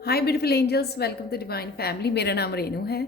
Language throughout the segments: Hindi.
Hi beautiful angels, welcome to divine family. मेरा नाम रेनू है।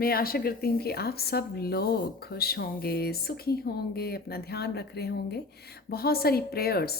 मैं आशा करती हूँ कि आप सब लोग खुश होंगे, सुखी होंगे, अपना ध्यान रख रहे होंगे। बहुत सारी प्रेयर्स,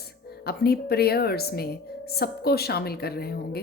अपनी प्रेयर्स में सबको शामिल कर रहे होंगे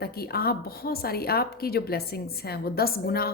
ताकि आप बहुत सारी आपकी जो ब्लेसिंग्स हैं वो 10 गुना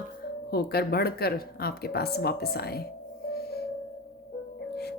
होकर बढ़कर आपके पास वापस आए।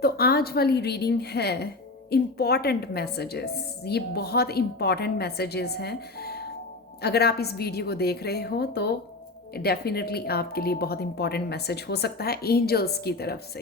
तो आज वाली रीडिंग है इम्पॉर्टेंट मैसेजेस। ये बहुत इम्पॉर्टेंट मैसेजेस हैं। अगर आप इस वीडियो को देख रहे हो तो डेफिनेटली आपके लिए बहुत इंपॉर्टेंट मैसेज हो सकता है एंजल्स की तरफ से।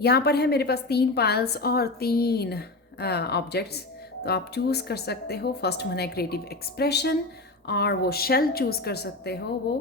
यहाँ पर है मेरे पास 3 पाइल्स और 3 ऑब्जेक्ट्स, तो आप चूज कर सकते हो। फर्स्ट वन है क्रिएटिव एक्सप्रेशन और वो शेल चूज कर सकते हो वो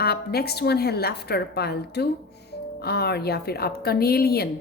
आप। नेक्स्ट वन है लाफ्टर पाइल 2, और या फिर आप कनेलियन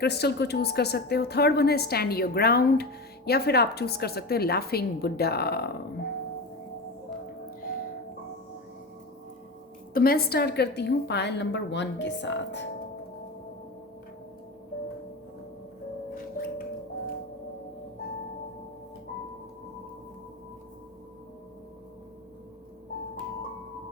क्रिस्टल को चूज कर सकते हो। थर्ड वन है स्टैंड योर ग्राउंड, या फिर आप चूज कर सकते हो लाफिंग बुड्ढा। तो मैं स्टार्ट करती हूँ पायल नंबर 1 के साथ।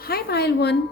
हाय पायल 1।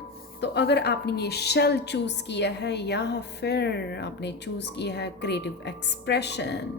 तो अगर आपने ये शेल चूज किया है या फिर आपने चूज किया है क्रिएटिव एक्सप्रेशन,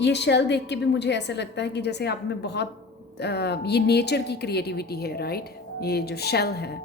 ये शेल देख के भी मुझे ऐसा लगता है कि जैसे आप में बहुत ये नेचर की क्रिएटिविटी है, राइट? ये जो शेल है,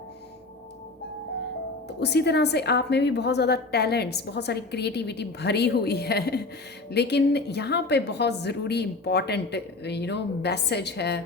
तो उसी तरह से आप में भी बहुत ज़्यादा टैलेंट्स, बहुत सारी क्रिएटिविटी भरी हुई है। लेकिन यहाँ पे बहुत ज़रूरी इम्पॉर्टेंट मैसेज है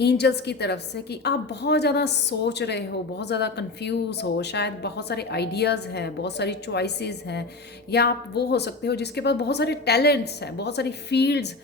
एंजल्स की तरफ से कि आप बहुत ज़्यादा सोच रहे हो, बहुत ज़्यादा कंफ्यूज हो, शायद बहुत सारे आइडियाज़ हैं, बहुत सारी चॉइसेस हैं, या आप वो हो सकते हो जिसके पास बहुत सारे टैलेंट्स हैं, बहुत सारी फील्ड्स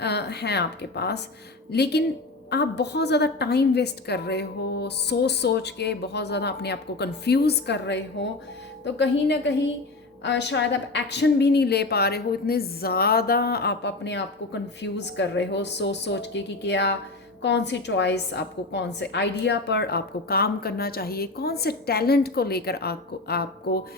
हैं आपके पास। लेकिन आप बहुत ज़्यादा टाइम वेस्ट कर रहे हो, सोच सोच के बहुत ज़्यादा अपने आप को कंफ्यूज कर रहे हो। तो कहीं ना कहीं शायद आप एक्शन भी नहीं ले पा रहे हो, इतने ज़्यादा आप अपने आप को कंफ्यूज कर रहे हो सोच सोच के कि क्या, कौन सी चॉइस आपको, कौन से आइडिया पर आपको काम करना चाहिए, कौन से टैलेंट को लेकर आपको आपको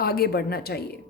आगे बढ़ना चाहिए।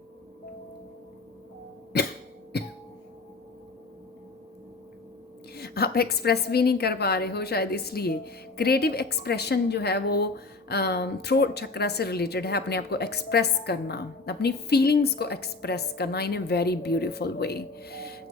आप एक्सप्रेस भी नहीं कर पा रहे हो शायद इसलिए। क्रिएटिव एक्सप्रेशन जो है वो थ्रोट चक्रा से रिलेटेड है। अपने आप को एक्सप्रेस करना, अपनी फीलिंग्स को एक्सप्रेस करना इन ए वेरी ब्यूटीफुल वे।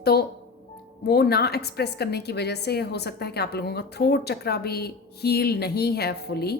तो वो ना एक्सप्रेस करने की वजह से हो सकता है कि आप लोगों का थ्रोट चक्रा भी हील नहीं है फुली।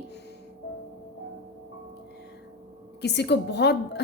किसी को बहुत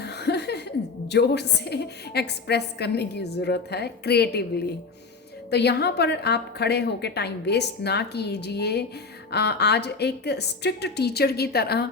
जोर से एक्सप्रेस करने की ज़रूरत है क्रिएटिवली। तो यहाँ पर आप खड़े होकर टाइम वेस्ट ना कीजिए। आज एक स्ट्रिक्ट टीचर की तरह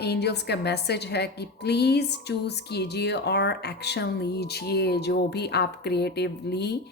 एंजल्स का मैसेज है कि प्लीज़ चूज़ कीजिए और एक्शन लीजिए। जो भी आप क्रिएटिवली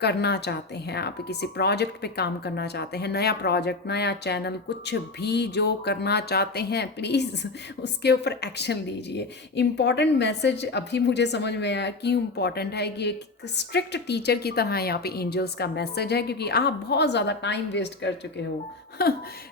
करना चाहते हैं, आप किसी प्रोजेक्ट पे काम करना चाहते हैं, नया प्रोजेक्ट, नया चैनल, कुछ भी जो करना चाहते हैं, प्लीज़ उसके ऊपर एक्शन लीजिए। इम्पॉर्टेंट मैसेज अभी मुझे समझ में आया कि इम्पॉर्टेंट है कि एक स्ट्रिक्ट टीचर की तरह यहाँ पे एंजल्स का मैसेज है, क्योंकि आप बहुत ज़्यादा टाइम वेस्ट कर चुके हो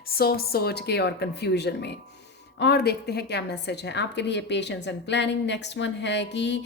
सोच सोच के और कन्फ्यूजन में। और देखते हैं क्या मैसेज है आपके लिए। Patience and planning next one है कि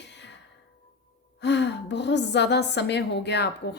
बहुत ज़्यादा समय हो गया आपको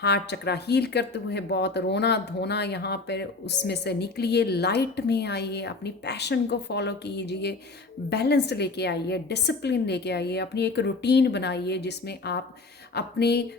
हार्ट चक्रा हील करते हुए, बहुत रोना धोना यहाँ पर, उसमें से निकलिए, लाइट में आइए, अपनी पैशन को फॉलो कीजिए, बैलेंस लेके आइए, डिसिप्लिन लेके आइए, अपनी एक रूटीन बनाइए जिसमें आप अपनी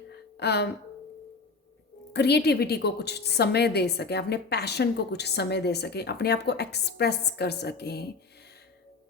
क्रिएटिविटी को कुछ समय दे सकें, अपने पैशन को कुछ समय दे सकें, अपने आप को एक्सप्रेस कर सकें।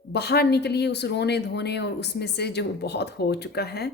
बाहर निकलिए उस रोने धोने और उसमें से जो बहुत हो चुका है।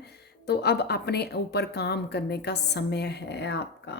तो अब अपने ऊपर काम करने का समय है आपका।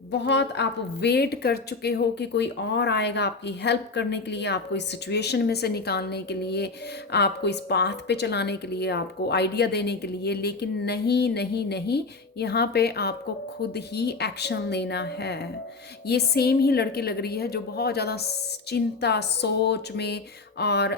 बहुत आप वेट कर चुके हो कि कोई और आएगा आपकी हेल्प करने के लिए, आपको इस सिचुएशन में से निकालने के लिए, आपको इस पाथ पे चलाने के लिए, आपको आइडिया देने के लिए। लेकिन नहीं नहीं नहीं, यहाँ पे आपको खुद ही एक्शन लेना है। ये सेम ही लड़की लग रही है जो बहुत ज़्यादा चिंता सोच में और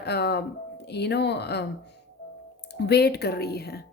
वेट कर रही है,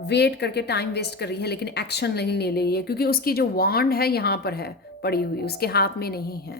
वेट करके टाइम वेस्ट कर रही है, लेकिन एक्शन नहीं ले रही है क्योंकि उसकी जो वांड है यहाँ पर है पड़ी हुई, उसके हाथ में नहीं है।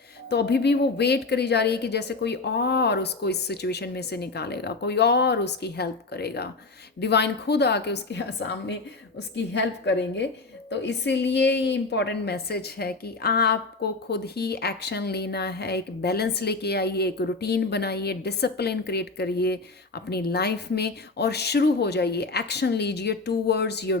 तो अभी भी वो वेट करी जा रही है कि जैसे कोई और उसको इस सिचुएशन में से निकालेगा, कोई और उसकी हेल्प करेगा, डिवाइन खुद आके उसके सामने उसकी हेल्प करेंगे। तो इसीलिए ये इम्पॉर्टेंट मैसेज है कि आपको खुद ही एक्शन लेना है, एक बैलेंस लेके आइए, एक रूटीन बनाइए, डिसिप्लिन क्रिएट करिए अपनी लाइफ में और शुरू हो जाइए, एक्शन लीजिए towards your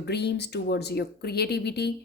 dreams, towards your creativity.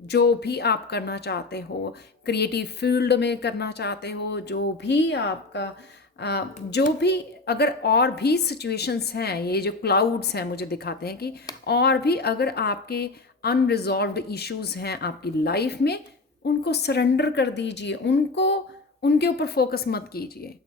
जो भी आप करना चाहते हो, क्रिएटिव फील्ड में करना चाहते हो, जो भी आपका जो भी, अगर और भी सिचुएशंस हैं, ये जो क्लाउड्स हैं मुझे दिखाते हैं कि और भी अगर आपके अनरिजॉल्व्ड इश्यूज हैं आपकी लाइफ में, उनको सरेंडर कर दीजिए, उनको उनके ऊपर फोकस मत कीजिए।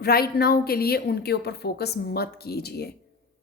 राइट नाउ के लिए उनके ऊपर फोकस मत कीजिए,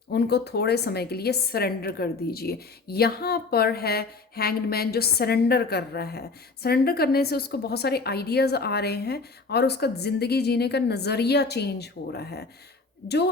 उनको थोड़े समय के लिए सरेंडर कर दीजिए। यहाँ पर है हैंग्ड मैन जो सरेंडर कर रहा है। सरेंडर करने से उसको बहुत सारे आइडियाज़ आ रहे हैं और उसका ज़िंदगी जीने का नज़रिया चेंज हो रहा है। जो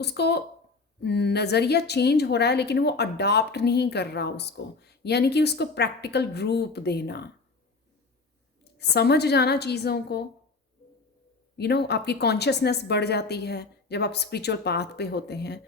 उसको नज़रिया चेंज हो रहा है लेकिन वो अडॉप्ट नहीं कर रहा उसको, यानी कि उसको प्रैक्टिकल रूप देना, समझ जाना चीज़ों को। आपकी कॉन्शियसनेस बढ़ जाती है जब आप स्पिरिचुअल पाथ पे होते हैं,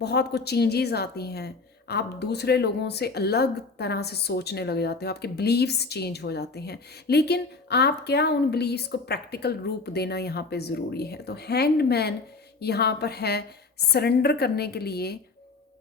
बहुत कुछ चेंजेस आती हैं, आप दूसरे लोगों से अलग तरह से सोचने लग जाते हो, आपके बिलीव्स चेंज हो जाते हैं। लेकिन आप क्या उन बिलीव्स को प्रैक्टिकल रूप देना यहाँ पे ज़रूरी है। तो हैंग्ड मैन यहाँ पर है सरेंडर करने के लिए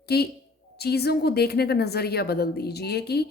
कि चीज़ों को देखने का नज़रिया बदल दीजिए, कि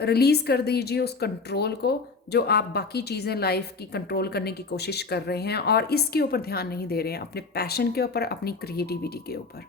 रिलीज़ कर दीजिए उस कंट्रोल को जो आप बाकी चीज़ें लाइफ की कंट्रोल करने की कोशिश कर रहे हैं और इसके ऊपर ध्यान नहीं दे रहे हैं, अपने पैशन के ऊपर, अपनी क्रिएटिविटी के ऊपर।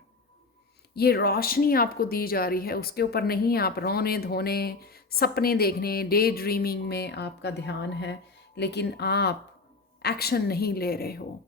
ये रोशनी आपको दी जा रही है, उसके ऊपर नहीं। आप रोने धोने, सपने देखने, डे ड्रीमिंग में आपका ध्यान है, लेकिन आप एक्शन नहीं ले रहे हो,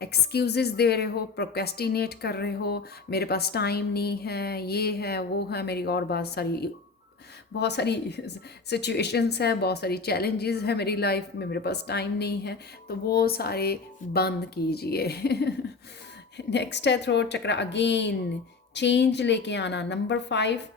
एक्सक्यूजेस दे रहे हो, प्रोक्रेस्टिनेट कर रहे हो, मेरे पास टाइम नहीं है, ये है वो है, मेरी और बहुत सारी सिचुएशंस हैं, बहुत सारी चैलेंजेस हैं मेरी लाइफ में, मेरे पास टाइम नहीं है। तो वो सारे बंद कीजिए। नेक्स्ट है थ्रोट चक्र अगेन, चेंज लेके आना। नंबर 5,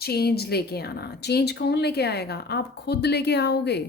चेंज लेके आना। चेंज कौन लेके आएगा? आप खुद लेके आओगे।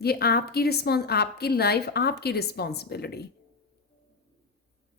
ये आपकी लाइफ, आपकी रिस्पॉन्सिबिलिटी।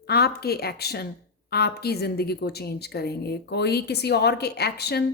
आपके एक्शन आपकी ज़िंदगी को चेंज करेंगे, कोई किसी और के एक्शन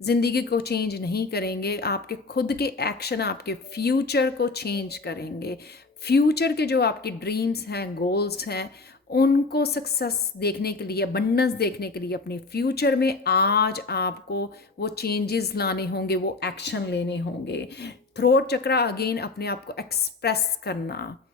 ज़िंदगी को चेंज नहीं करेंगे। आपके खुद के एक्शन आपके फ्यूचर को चेंज करेंगे। फ्यूचर के जो आपके ड्रीम्स हैं, गोल्स हैं, उनको सक्सेस देखने के लिए, अबंडेंस देखने के लिए अपने फ्यूचर में आज आपको वो चेंजेस लाने होंगे, वो एक्शन लेने होंगे। थ्रोट चक्र अगेन, अपने आप को एक्सप्रेस करना,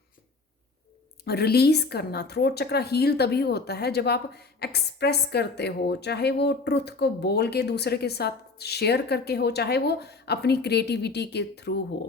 रिलीज करना। थ्रोट चक्र हील तभी होता है जब आप एक्सप्रेस करते हो, चाहे वो ट्रुथ को बोल के दूसरे के साथ शेयर करके हो, चाहे वो अपनी क्रिएटिविटी के थ्रू हो।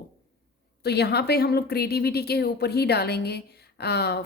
तो यहाँ पे हम लोग क्रिएटिविटी के ऊपर ही डालेंगे,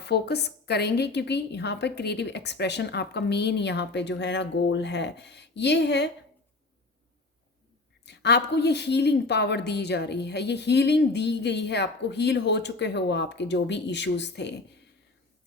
फोकस करेंगे, क्योंकि यहाँ पे क्रिएटिव एक्सप्रेशन आपका मेन यहाँ पे जो है ना गोल है। ये है आपको ये हीलिंग पावर दी जा रही है, ये हीलिंग दी गई है आपको, हील हो चुके हो आपके जो भी इश्यूज थे।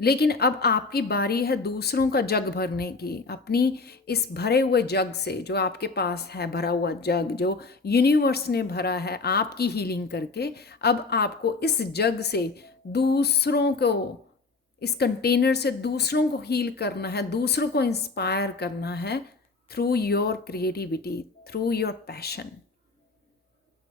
लेकिन अब आपकी बारी है दूसरों का जग भरने की। अपनी इस भरे हुए जग से, जो आपके पास है भरा हुआ जग, जो यूनिवर्स ने भरा है आपकी हीलिंग करके, अब आपको इस जग से दूसरों को, इस कंटेनर से दूसरों को हील करना है, दूसरों को इंस्पायर करना है through your creativity, through your passion.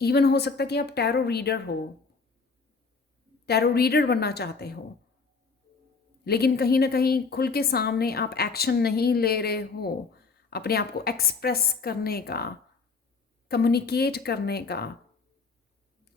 Even हो सकता है कि आप टैरो रीडर हो, टैरो रीडर बनना चाहते हो, लेकिन कहीं ना कहीं खुल के सामने आप एक्शन नहीं ले रहे हो अपने आप को एक्सप्रेस करने का, कम्युनिकेट करने का।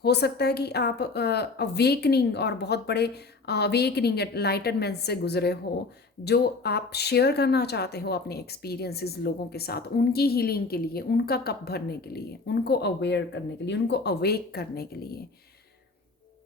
हो सकता है कि आप अवेकनिंग और बहुत बड़े अवेकनिंग एनलाइटनमेंट से गुजरे हो, जो आप शेयर करना चाहते हो अपने एक्सपीरियंसेस लोगों के साथ, उनकी हीलिंग के लिए, उनका कप भरने के लिए, उनको अवेयर करने के लिए, उनको अवेक करने के लिए।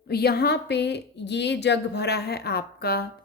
यहाँ पे ये जग भरा है आपका।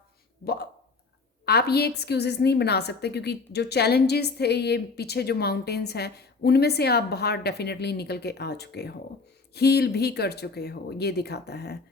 आप ये एक्सक्यूजेस नहीं बना सकते, क्योंकि जो चैलेंजेस थे, ये पीछे जो माउंटेन्स हैं, उनमें से आप बाहर डेफिनेटली निकल के आ चुके हो, हील भी कर चुके हो, ये दिखाता है।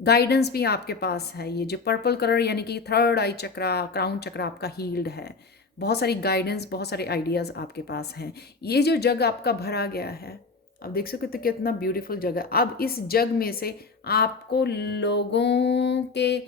गाइडेंस भी आपके पास है। ये जो पर्पल कलर यानी कि थर्ड आई चक्रा, क्राउन चक्रा आपका हील्ड है, बहुत सारी गाइडेंस, बहुत सारे आइडियाज़ आपके पास हैं। ये जो जग आपका भरा गया है, अब देख सकते हो कितना ब्यूटीफुल जग है। अब इस जग में से आपको लोगों के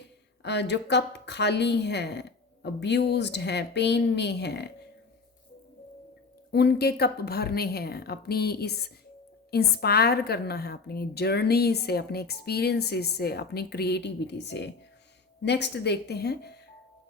जो कप खाली हैं, अब्यूज्ड हैं, पेन में हैं, उनके कप भरने हैं। अपनी इस इंस्पायर करना है अपनी जर्नी से, अपने एक्सपीरियंसेस से, अपनी क्रिएटिविटी से। नेक्स्ट देखते हैं,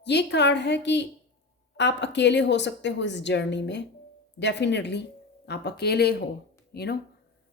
ये कार्ड है कि आप अकेले हो सकते हो इस जर्नी में। डेफिनेटली आप अकेले हो, यू नो,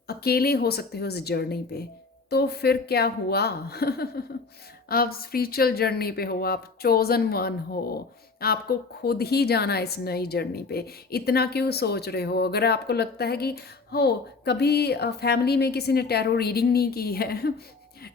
अकेले हो सकते हो इस जर्नी पे। तो फिर क्या हुआ? आप स्पिरिचुअल जर्नी पे हो, आप चोजन वन हो, आपको खुद ही जाना है इस नई जर्नी पे। इतना क्यों सोच रहे हो? अगर आपको लगता है कि हो कभी फैमिली में किसी ने टैरो रीडिंग नहीं की है,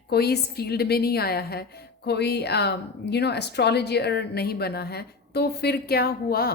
कोई इस फील्ड में नहीं आया है, कोई एस्ट्रोलॉजर नहीं बना है, तो फिर क्या हुआ?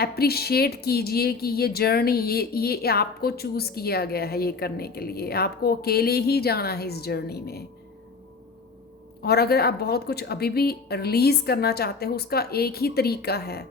अप्रिशिएट कीजिए कि ये जर्नी, ये आपको चूज़ किया गया है ये करने के लिए। आपको अकेले ही जाना है इस जर्नी में। और अगर आप बहुत कुछ अभी भी रिलीज़ करना चाहते हो, उसका एक ही तरीका है,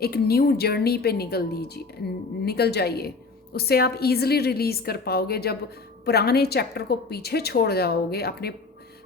एक न्यू जर्नी पे निकल जाइए। उससे आप इजीली रिलीज़ कर पाओगे जब पुराने चैप्टर को पीछे छोड़ जाओगे। अपने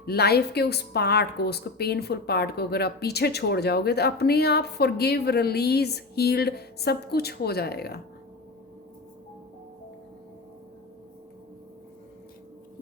लाइफ के उस पार्ट को, उसको पेनफुल पार्ट को अगर आप पीछे छोड़ जाओगे तो अपने आप फॉरगिव, रिलीज, हील्ड सब कुछ हो जाएगा।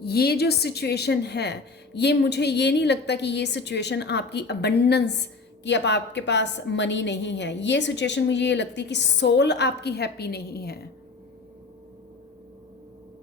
ये जो सिचुएशन है, ये मुझे ये नहीं लगता कि ये सिचुएशन आपकी अबंडेंस कि अब आपके पास मनी नहीं है। ये सिचुएशन मुझे ये लगती है कि सोल आपकी हैप्पी नहीं है।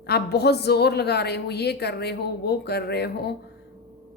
आप बहुत जोर लगा रहे हो, ये कर रहे हो, वो कर रहे हो,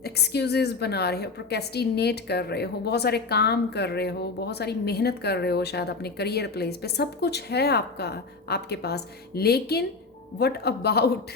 एक्सक्यूजेस बना रहे हो, प्रोकेस्टिनेट कर रहे हो, बहुत सारे काम कर रहे हो, बहुत सारी मेहनत कर रहे हो, शायद अपने करियर प्लेस पे सब कुछ है आपके पास, लेकिन what about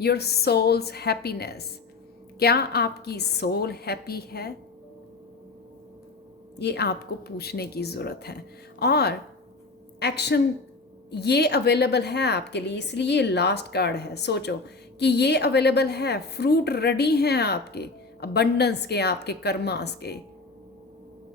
your soul's happiness? क्या आपकी सोल हैप्पी है? ये आपको पूछने की ज़रूरत है। और एक्शन ये अवेलेबल है आपके लिए, इसलिए ये लास्ट कार्ड है। सोचो कि ये अवेलेबल है, फ्रूट रेडी हैं आपके अबंडेंस के, आपके कर्मास के,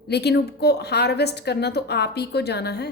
लेकिन उनको हार्वेस्ट करना तो आप ही को जाना है।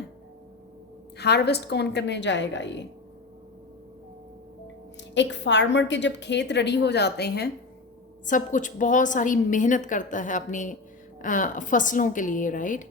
हार्वेस्ट कौन करने जाएगा? ये एक फार्मर के जब खेत रेडी हो जाते हैं, सब कुछ बहुत सारी मेहनत करता है अपनी फसलों के लिए, राइट?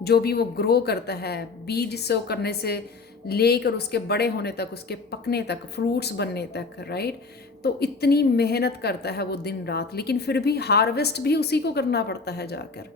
जो भी वो ग्रो करता है, बीज सो करने से लेकर उसके बड़े होने तक, उसके पकने तक, फ्रूट्स बनने तक, राइट? तो इतनी मेहनत करता है वो दिन रात, लेकिन फिर भी हार्वेस्ट भी उसी को करना पड़ता है जाकर।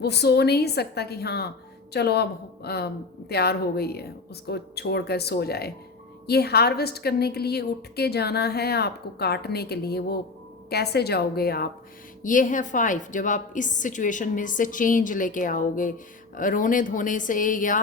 वो सो नहीं सकता कि हाँ चलो अब तैयार हो गई है, उसको छोड़कर सो जाए। ये हार्वेस्ट करने के लिए उठ के जाना है आपको, काटने के लिए वो कैसे जाओगे आप? ये है 5। जब आप इस सिचुएशन में से चेंज लेके आओगे, रोने धोने से या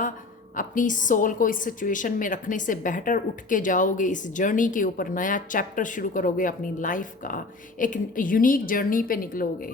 अपनी सोल को इस सिचुएशन में रखने से बेहतर उठ के जाओगे, इस जर्नी के ऊपर नया चैप्टर शुरू करोगे अपनी लाइफ का, एक यूनिक जर्नी पे निकलोगे,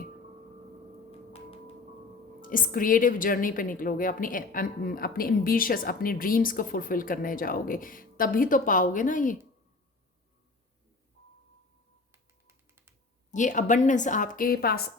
इस क्रिएटिव जर्नी पे निकलोगे, अपनी एम्बिशियस, अपनी ड्रीम्स को फुलफिल करने जाओगे, तभी तो पाओगे ना ये अबंडेंस आपके पास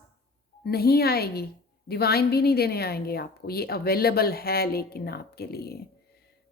नहीं आएगी, डिवाइन भी नहीं देने आएंगे आपको। ये अवेलेबल है, लेकिन आपके लिए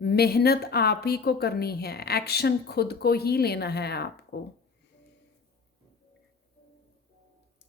मेहनत आप ही को करनी है, एक्शन खुद को ही लेना है आपको।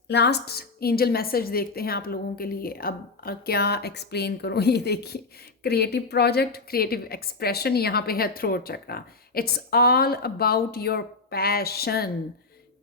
लास्ट एंजल मैसेज देखते हैं आप लोगों के लिए। अब क्या एक्सप्लेन करूं, ये देखिए, क्रिएटिव प्रोजेक्ट, क्रिएटिव एक्सप्रेशन, यहाँ पे है throat chakra. It's all about your passion.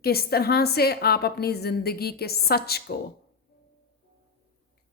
किस तरह से आप अपनी जिंदगी के सच को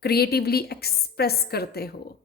क्रिएटिवली एक्सप्रेस करते हो,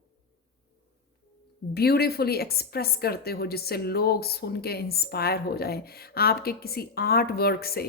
ब्यूटीफुली एक्सप्रेस करते हो, जिससे लोग सुन के इंस्पायर हो जाएं, आपके किसी आर्ट वर्क से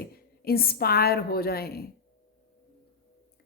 इंस्पायर हो जाएं।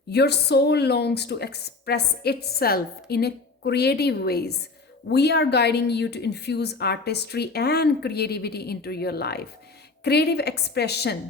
Your soul longs to express itself in a creative ways. We are guiding you to infuse artistry and creativity into your life. Creative expression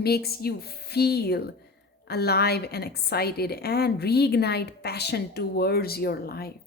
makes you feel alive and excited and reignite passion towards your life.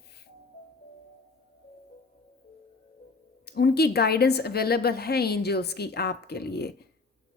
उनकी गाइडेंस अवेलेबल है एंजल्स की आपके लिए।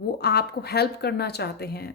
वो आपको हेल्प करना चाहते हैं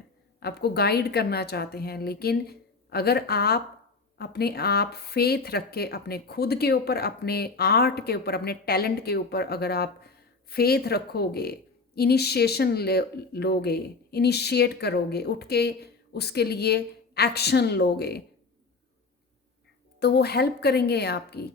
आपको गाइड करना चाहते हैं। लेकिन अगर आप अपने आप फेथ रख के अपने खुद के ऊपर, अपने आर्ट के ऊपर, अपने टैलेंट के ऊपर अगर आप फेथ रखोगे, इनिशिएशन लोगे, इनिशिएट करोगे, उठ के उसके लिए एक्शन लोगे, तो वो हेल्प करेंगे आपकी।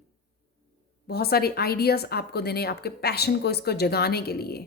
बहुत सारे आइडियाज़ आपको देने, आपके पैशन को इसको जगाने के लिए।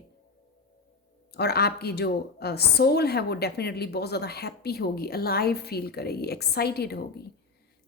और आपकी जो सोल है वो डेफिनेटली बहुत ज़्यादा हैप्पी होगी, अलाइव फील करेगी, एक्साइटेड होगी।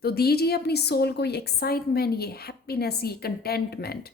तो दीजिए अपनी सोल को ये एक्साइटमेंट, ये हैप्पीनेस, ये कंटेंटमेंट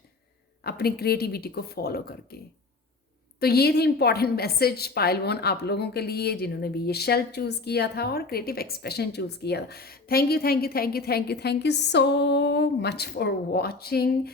अपनी क्रिएटिविटी को फॉलो करके। तो ये थे इंपॉर्टेंट मैसेज पाइल 1 आप लोगों के लिए जिन्होंने भी ये शेल चूज़ किया था और क्रिएटिव एक्सप्रेशन चूज़ किया था। Thank you, thank you, thank you, thank you, thank you so much for watching.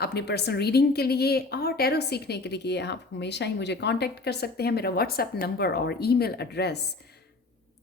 अपनी पर्सनल रीडिंग के लिए और टैरो सीखने के लिए आप हमेशा ही मुझे कांटेक्ट कर सकते हैं। मेरा व्हाट्सएप नंबर और ईमेल एड्रेस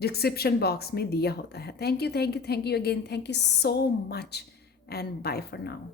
डिस्क्रिप्शन बॉक्स में दिया होता है। Thank you, thank you, thank you again, thank you so much and bye for now.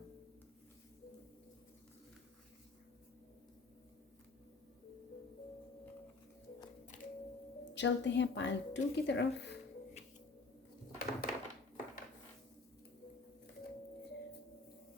चलते हैं पाइल 2 की तरफ।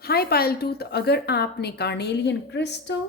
हाय पाइल 2, तो अगर आपने कार्नेलियन क्रिस्टल,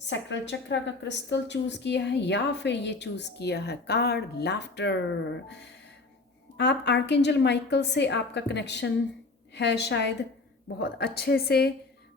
सैक्रल चक्रा का क्रिस्टल चूज किया है या फिर ये चूज किया है कार्ड लाफ्टर, आप आर्कएंजल माइकल से आपका कनेक्शन है शायद बहुत अच्छे से,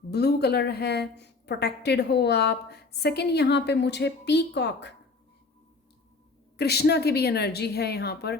ब्लू कलर है, प्रोटेक्टेड हो आप। सेकंड यहाँ पे मुझे पीकॉक, कृष्णा की भी एनर्जी है यहाँ पर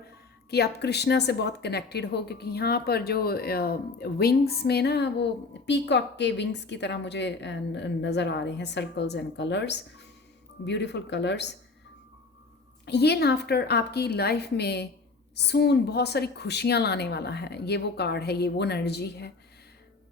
कि आप कृष्णा से बहुत कनेक्टेड हो, क्योंकि यहाँ पर जो विंग्स में ना वो पीकॉक के विंग्स की तरह मुझे नज़र आ रहे हैं, circles and colours, beautiful colours. ये लाफ्टर आपकी लाइफ में सून बहुत सारी खुशियाँ लाने वाला है। ये वो कार्ड है, ये वो एनर्जी है,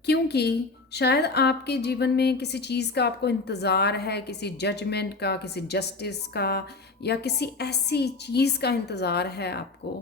क्योंकि शायद आपके जीवन में किसी चीज़ का आपको इंतज़ार है, किसी जजमेंट का, किसी जस्टिस का, या किसी ऐसी चीज़ का इंतज़ार है आपको।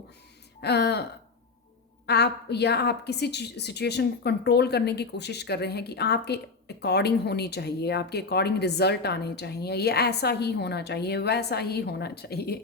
आप किसी सिचुएशन को कंट्रोल करने की कोशिश कर रहे हैं कि आपके अकॉर्डिंग होनी चाहिए, आपके अकॉर्डिंग रिजल्ट आने चाहिए, ये ऐसा ही होना चाहिए, वैसा ही होना चाहिए।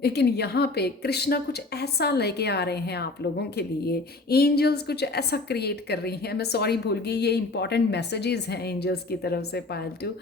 लेकिन यहाँ पे कृष्णा कुछ ऐसा लेके आ रहे हैं आप लोगों के लिए, एंजल्स कुछ ऐसा क्रिएट कर रही हैं। मैं सॉरी भूल गई, ये इंपॉर्टेंट मैसेजेस हैं एंजल्स की तरफ से। पायल 2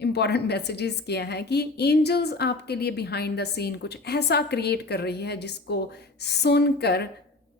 इंपॉर्टेंट मैसेजेस क्या है कि एंजल्स आपके लिए बिहाइंड द सीन कुछ ऐसा क्रिएट कर रही है जिसको सुनकर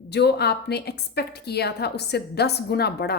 जो आपने एक्सपेक्ट किया था उससे 10 गुना बड़ा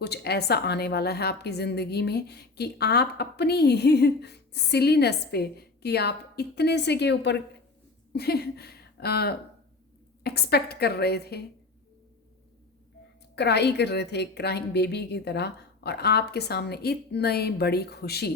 कुछ ऐसा आने वाला है आपकी ज़िंदगी में कि आप अपनी सिलीनेस पे, कि आप इतने से के ऊपर एक्सपेक्ट कर रहे थे, क्राई कर रहे थे क्राइंग बेबी की तरह, और आपके सामने इतनी बड़ी खुशी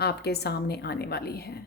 आपके सामने आने वाली है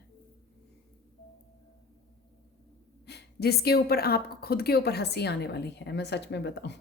जिसके ऊपर आपको खुद के ऊपर हंसी आने वाली है, मैं सच में बताऊं।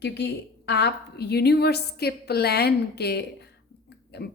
क्योंकि आप यूनिवर्स के प्लान के,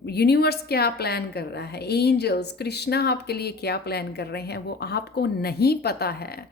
यूनिवर्स क्या प्लान कर रहा है, एंजल्स कृष्णा आपके लिए क्या प्लान कर रहे हैं वो आपको नहीं पता है।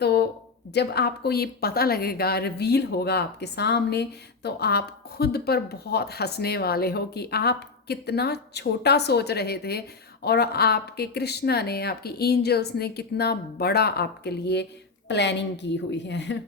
तो जब आपको ये पता लगेगा, रिवील होगा आपके सामने, तो आप खुद पर बहुत हंसने वाले हो कि आप कितना छोटा सोच रहे थे और आपके कृष्णा ने, आपकी एंजल्स ने कितना बड़ा आपके लिए प्लानिंग की हुई है।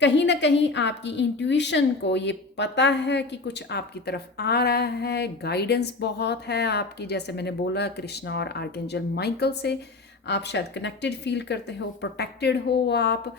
कहीं ना कहीं आपकी इंट्यूशन को ये पता है कि कुछ आपकी तरफ आ रहा है, गाइडेंस बहुत है आपकी, जैसे मैंने बोला कृष्णा और आर्कएंजल माइकल से आप शायद कनेक्टेड फील करते हो, प्रोटेक्टेड हो आप।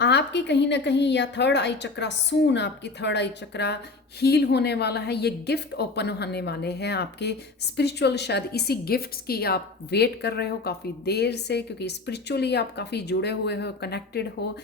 आपकी कहीं ना कहीं या थर्ड आई चक्रा, सून आपकी थर्ड आई चक्रा हील होने वाला है, ये गिफ्ट ओपन होने वाले हैं आपके स्पिरिचुअल। शायद इसी गिफ्ट्स की आप वेट कर रहे हो काफ़ी देर से, क्योंकि स्पिरिचुअली आप काफ़ी जुड़े हुए हो, कनेक्टेड हो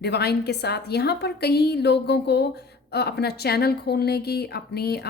डिवाइन के साथ। यहाँ पर कई लोगों को अपना चैनल खोलने की, अपनी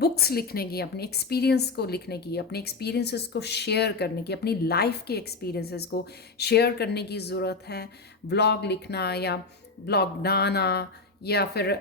बुक्स लिखने की, अपने एक्सपीरियंस को लिखने की, अपने एक्सपीरियंसेस को शेयर करने की, अपनी लाइफ के एक्सपीरियंसेस को शेयर करने की ज़रूरत है। ब्लॉग लिखना या ब्लॉग बनाना या फिर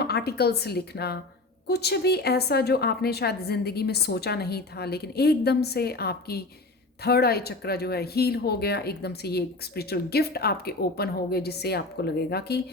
आर्टिकल्स लिखना, कुछ भी ऐसा जो आपने शायद ज़िंदगी में सोचा नहीं था, लेकिन एकदम से आपकी थर्ड आई चक्रा जो है हील हो गया, एकदम से ये स्पिरिचुअल गिफ्ट आपके ओपन हो गए, जिससे आपको लगेगा कि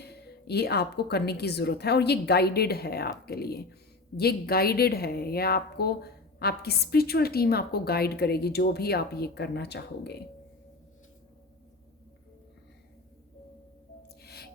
ये आपको करने की ज़रूरत है और ये गाइडेड है आपके लिए, ये गाइडेड है, ये आपको आपकी स्पिरिचुअल टीम आपको गाइड करेगी जो भी आप ये करना चाहोगे।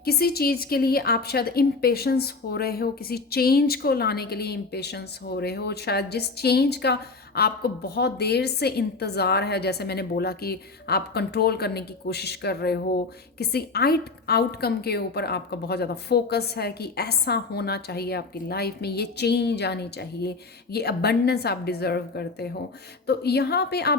किसी चीज़ के लिए आप शायद इम्पेशंस हो रहे हो, किसी चेंज को लाने के लिए इम्पेशंस हो रहे हो, शायद जिस चेंज का आपको बहुत देर से इंतज़ार है, जैसे मैंने बोला कि आप कंट्रोल करने की कोशिश कर रहे हो, किसी आउटकम के ऊपर आपका बहुत ज़्यादा फोकस है कि ऐसा होना चाहिए आपकी लाइफ में, ये चेंज आनी चाहिए, ये अबंडेंस आप डिज़र्व करते हो। तो यहाँ पे आप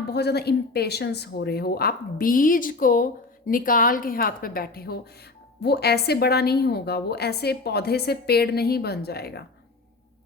बहुत ज़्यादा इम्पेशंस हो रहे हो, आप बीज को निकाल के हाथ पे बैठे हो। वो ऐसे बड़ा नहीं होगा, वो ऐसे पौधे से पेड़ नहीं बन जाएगा।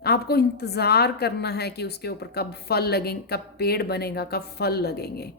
आपको इंतज़ार करना है कि उसके ऊपर कब फल लगेंगे, कब पेड़ बनेगा, कब फल लगेंगे।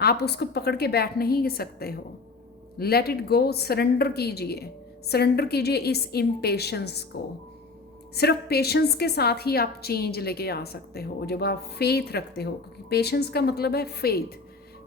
आप उसको पकड़ के बैठ नहीं सकते हो। लेट इट गो, सरेंडर कीजिए, सरेंडर कीजिए इस इम्पेशंस को। सिर्फ पेशेंस के साथ ही आप चेंज लेके आ सकते हो, जब आप फेथ रखते हो, क्योंकि पेशेंस का मतलब है फेथ।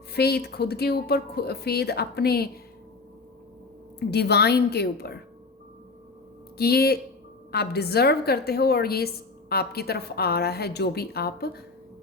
फेथ खुद के ऊपर, फेथ अपने डिवाइन के ऊपर, कि ये आप डिज़र्व करते हो और ये आपकी तरफ आ रहा है जो भी आप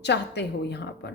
चाहते हो यहाँ पर।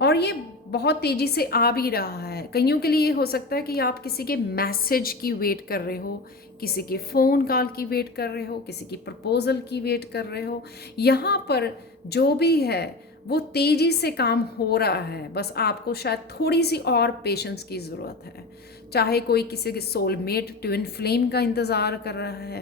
और ये बहुत तेज़ी से आ भी रहा है। कईयों के लिए ये हो सकता है कि आप किसी के मैसेज की वेट कर रहे हो, किसी के फ़ोन कॉल की वेट कर रहे हो, किसी की प्रपोज़ल की वेट कर रहे हो। यहाँ पर जो भी है वो तेज़ी से काम हो रहा है, बस आपको शायद थोड़ी सी और पेशेंस की ज़रूरत है। चाहे कोई किसी के सोलमेट ट्विन फ्लेम का इंतज़ार कर रहा है,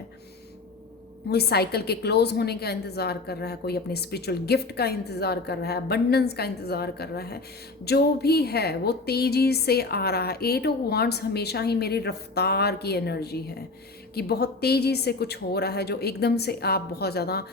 कोई साइकिल के क्लोज होने का इंतज़ार कर रहा है, कोई अपने स्पिरिचुअल गिफ्ट का इंतज़ार कर रहा है, अबंडेंस का इंतज़ार कर रहा है, जो भी है वो तेज़ी से आ रहा है। 8 ऑफ वांड्स हमेशा ही मेरी रफ्तार की एनर्जी है कि बहुत तेज़ी से कुछ हो रहा है, जो एकदम से आप बहुत ज़्यादा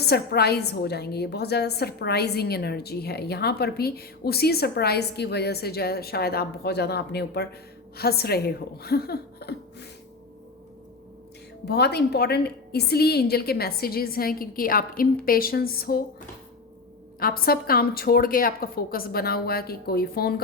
सरप्राइज हो जाएंगे। ये बहुत ज़्यादा सरप्राइजिंग एनर्जी है। यहाँ पर भी उसी सरप्राइज़ की वजह से शायद आप बहुत ज़्यादा अपने ऊपर हंस रहे हो। बहुत इंपॉर्टेंट इसलिए एंजल के मैसेजेस हैं क्योंकि आप इम्पेशंस हो, आप सब काम छोड़ के आपका फोकस बना हुआ है कि कोई फ़ोन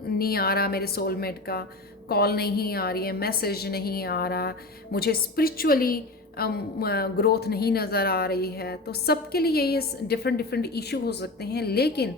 नहीं आ रहा, मेरे सोलमेट का कॉल नहीं आ रही है, मैसेज नहीं आ रहा, मुझे स्पिरिचुअली ग्रोथ नहीं नज़र आ रही है। तो सबके लिए ये डिफरेंट डिफरेंट इशू हो सकते हैं, लेकिन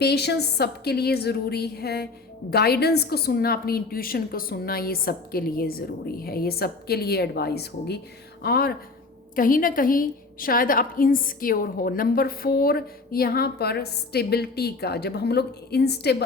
पेशेंस सबके लिए ज़रूरी है। गाइडेंस को सुनना, अपनी इंट्यूशन को सुनना, ये सबके लिए ज़रूरी है, ये सबके लिए एडवाइस होगी। और कहीं ना कहीं शायद आप इनसिक्योर हो। नंबर 4 यहाँ पर स्टेबिलिटी का, जब हम लोग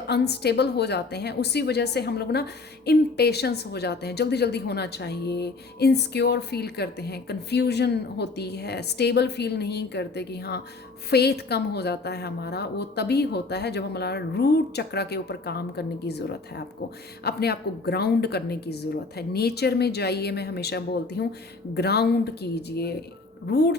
अनस्टेबल हो जाते हैं, उसी वजह से हम लोग ना इम्पेशंस हो जाते हैं, जल्दी जल्दी होना चाहिए, इनसिक्योर फील करते हैं, कन्फ्यूजन होती है, स्टेबल फील नहीं करते कि हाँ, फेथ कम हो जाता है हमारा। वो तभी होता है जब हमारा रूट चक्र के ऊपर काम करने की ज़रूरत है। आपको अपने आप को ग्राउंड करने की ज़रूरत है। नेचर में जाइए, मैं हमेशा बोलती हूँ, ग्राउंड कीजिए। रूट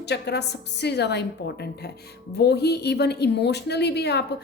चक्र सबसे ज़्यादा इम्पॉर्टेंट है। वो ही इवन इमोशनली भी आप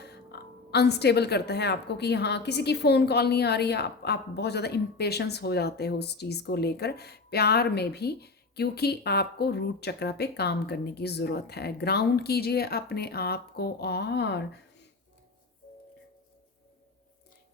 अनस्टेबल करता है आपको कि हाँ, किसी की फ़ोन कॉल नहीं आ रही है, आप बहुत ज़्यादा इम्पेशंस हो जाते हो उस चीज़ को लेकर। प्यार में भी, क्योंकि आपको रूट चक्र पे काम करने की ज़रूरत है। ग्राउंड कीजिए अपने आप को। और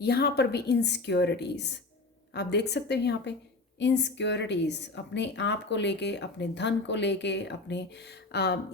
यहाँ पर भी इनसिक्योरिटीज़ आप देख सकते हो, यहाँ पे इनसिक्योरिटीज़ अपने आप को लेके, अपने धन को लेके, अपने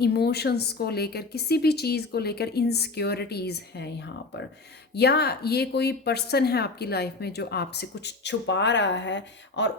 इमोशंस को लेकर, किसी भी चीज़ को लेकर इनसिक्योरिटीज़ हैं यहाँ पर। या ये कोई पर्सन है आपकी लाइफ में जो आपसे कुछ छुपा रहा है, और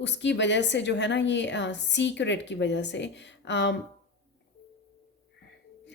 उसकी वजह से जो है ना, ये सीक्रेट की वजह से,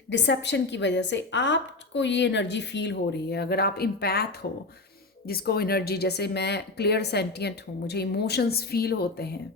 डिसेप्शन की वजह से आपको ये एनर्जी फील हो रही है। अगर आप इम्पैथ हो, जिसको एनर्जी, जैसे मैं क्लियर सेंटिएंट हूँ, मुझे इमोशंस फील होते हैं,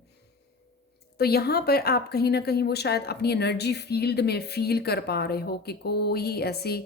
तो यहाँ पर आप कहीं ना कहीं वो शायद अपनी एनर्जी फील्ड में फील कर पा रहे हो कि कोई ऐसी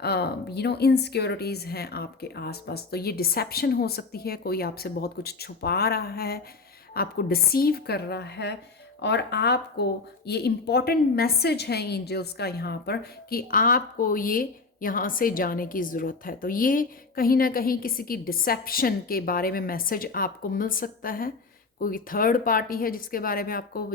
इनसिक्योरिटीज़ हैं आपके आसपास। तो ये डिसेप्शन हो सकती है, कोई आपसे बहुत कुछ छुपा रहा है, आपको डिसीव कर रहा है। और आपको ये इम्पॉर्टेंट मैसेज है एंजल्स का यहाँ पर कि आपको ये यहाँ से जाने की ज़रूरत है। तो ये कहीं ना कहीं किसी की डिसेप्शन के बारे में मैसेज आपको मिल सकता है। कोई थर्ड पार्टी है जिसके बारे में आपको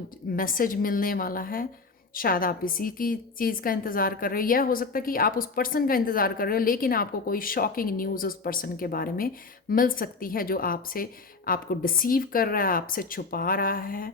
मैसेज मिलने वाला है। शायद आप इसी की चीज़ का इंतज़ार कर रहे हो, या हो सकता है कि आप उस पर्सन का इंतज़ार कर रहे हो, लेकिन आपको कोई शॉकिंग न्यूज़ उस पर्सन के बारे में मिल सकती है जो आपको डिसीव कर रहा है, आपसे छुपा रहा है।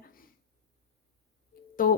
तो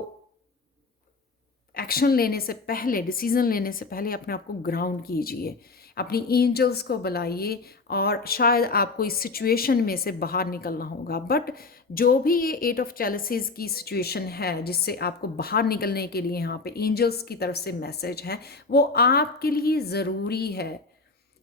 एक्शन लेने से पहले, डिसीज़न लेने से पहले अपने आप को ग्राउंड कीजिए, अपनी एंजल्स को बुलाइए और शायद आपको इस सिचुएशन में से बाहर निकलना होगा। बट जो भी ये 8 ऑफ चैलेसीज़ की सिचुएशन है, जिससे आपको बाहर निकलने के लिए यहाँ पे एंजल्स की तरफ से मैसेज है, वो आपके लिए ज़रूरी है।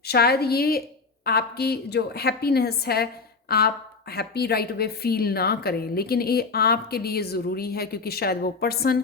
शायद ये आपकी जो हैप्पीनेस है, आप हैप्पी राइट अवे फ़ील ना करें, लेकिन ये आपके लिए ज़रूरी है, क्योंकि शायद वो पर्सन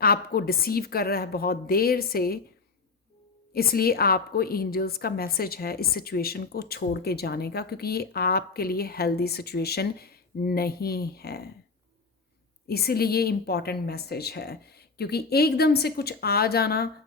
आपको डिसीव कर रहा है बहुत देर से, इसलिए आपको एंजल्स का मैसेज है इस सिचुएशन को छोड़ के जाने का, क्योंकि ये आपके लिए हेल्दी सिचुएशन नहीं है। इसीलिए ये इम्पॉर्टेंट मैसेज है, क्योंकि एकदम से कुछ आ जाना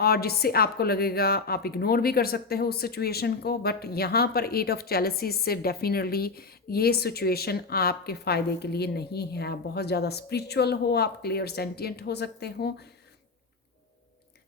और जिससे आपको लगेगा आप इग्नोर भी कर सकते हो उस सिचुएशन को, बट यहाँ पर 8 ऑफ चैलेसीज से डेफिनेटली ये सिचुएशन आपके फ़ायदे के लिए नहीं है। आप बहुत ज़्यादा स्पिरिचुअल हो, आप क्लियर सेंटिएंट हो सकते हो,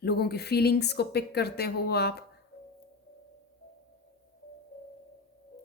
लोगों की फीलिंग्स को पिक करते हो, आप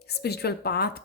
स्पिरिचुअल पाथ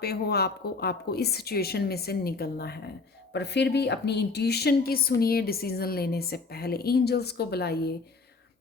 पे हो, आपको इस सिचुएशन में से निकलना है। पर फिर भी अपनी इंट्यूशन की सुनिए, डिसीजन लेने से पहले एंजल्स को बुलाइए,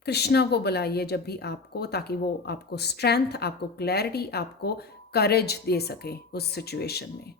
कृष्णा को बुलाइए जब भी आपको, ताकि वो आपको स्ट्रेंथ, आपको क्लैरिटी, आपको करेज दे सके उस सिचुएशन में।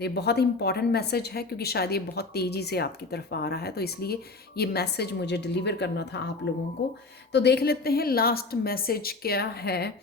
तो ये बहुत इंपॉर्टेंट मैसेज है, क्योंकि शायद ये बहुत तेज़ी से आपकी तरफ आ रहा है, तो इसलिए ये मैसेज मुझे डिलीवर करना था आप लोगों को। तो देख लेते हैं लास्ट मैसेज क्या है।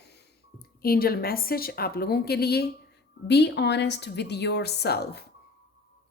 एंजल मैसेज आप लोगों के लिए, be honest with your self.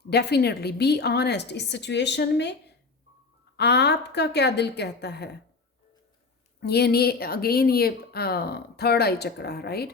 Definitely be honest. इस सिचुएशन में आपका क्या दिल कहता है, ये नहीं, अगेन ये थर्ड आई चक्र, right.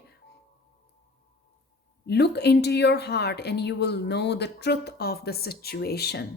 Look into your heart and you will know the truth of the situation.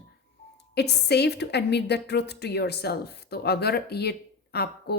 It's safe to admit the truth to yourself. तो अगर ये आपको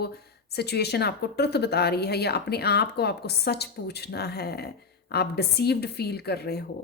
सिचुएशन आपको ट्रुथ बता रही है, या अपने आप को आपको सच पूछना है, आप डिसीव्ड फील कर रहे हो,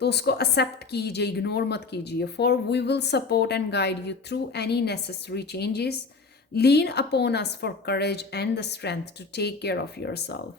तो उसको एक्सेप्ट कीजिए, इग्नोर मत कीजिए। For we will support and guide you through any necessary changes, lean upon us for courage and the strength to take care of your self.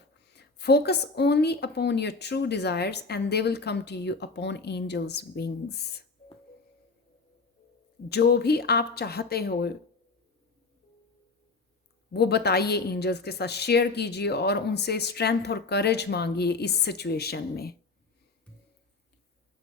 Focus only upon your true desires and they will come to you upon angels' wings. जो भी आप चाहते हो वो बताइए, एंजल्स के साथ शेयर कीजिए और उनसे स्ट्रेंथ और करेज मांगिए इस सिचुएशन में,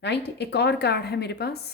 राइट। एक और कार्ड है मेरे पास,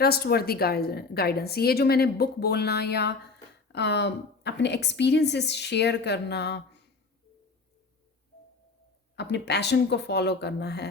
ट्रस्ट वर्दी गाइडेंस। ये जो मैंने बुक बोलना या अपने एक्सपीरियंसेस शेयर करना, अपने पैशन को फॉलो करना है,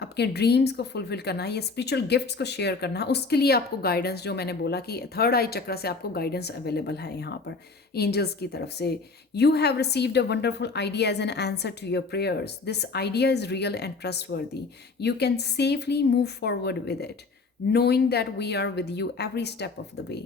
अपने ड्रीम्स को फुलफिल करना है, या स्पिरिचुअल गिफ्ट्स को शेयर करना है, उसके लिए आपको गाइडेंस, जो मैंने बोला कि थर्ड आई चक्र से आपको गाइडेंस अवेलेबल है यहाँ पर एंजल्स की तरफ से। You have received a wonderful idea as an answer to your prayers. This idea is real and trustworthy. You can safely move forward with it, knowing that we are with you every step of the way.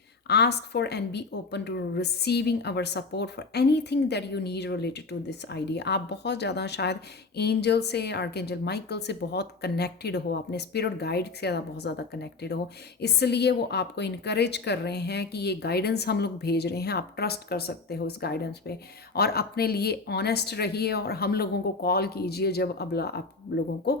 Ask for and be open to receiving our support for anything that you need related to this idea. आप बहुत ज़्यादा शायद एंजल से, आर्कएंजल माइकल से बहुत कनेक्टेड हो, अपने स्पिरिट गाइड से बहुत ज़्यादा कनेक्टेड हो, इसलिए वो आपको इनकरेज कर रहे हैं कि ये गाइडेंस हम लोग भेज रहे हैं, आप ट्रस्ट कर सकते हो इस गाइडेंस पे, और अपने लिए ऑनेस्ट रहिए और हम लोगों को कॉल कीजिए जब अब आप लोगों को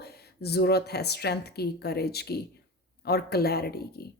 ज़रूरत है स्ट्रेंथ की, करेज की और क्लैरिटी की।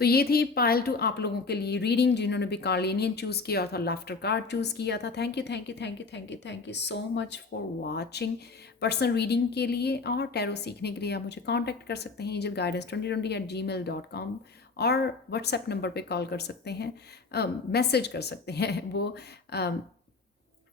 तो ये थी पायल 2 आप लोगों के लिए रीडिंग, जिन्होंने भी कार्लेनियन चूज़ किया था, लाफ्टर कार्ड चूज़ किया था। Thank you so much for watching. Personal reading के लिए और टैरो सीखने के लिए आप मुझे कांटेक्ट कर सकते हैं angelguidance2020@gmail.com, और व्हाट्सएप नंबर पे कॉल कर सकते हैं, मैसेज कर सकते हैं। वो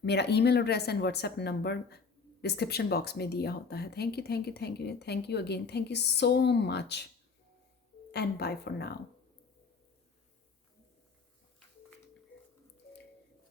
मेरा email address and WhatsApp number description box में दिया होता है। Thank you again, thank you so much and bye for now.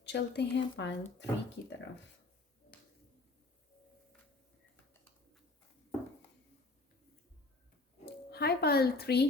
चलते हैं पायल 3 की तरफ। हाय पायल 3,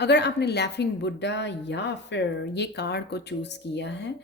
अगर आपने लाफिंग बुड्ढा या फिर ये कार्ड को चूज़ किया है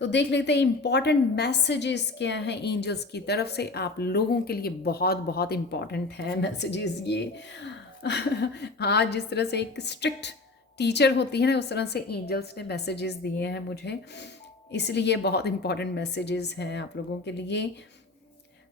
तो देख लेते हैं इंपॉर्टेंट मैसेजेस क्या हैं एंजल्स की तरफ से आप लोगों के लिए। बहुत इंपॉर्टेंट है मैसेजेस ये। आज जिस तरह से एक स्ट्रिक्ट टीचर होती है ना, उस तरह से एंजल्स ने मैसेजेस दिए हैं मुझे। इसलिए ये बहुत इंपॉर्टेंट मैसेजेस हैं आप लोगों के लिए।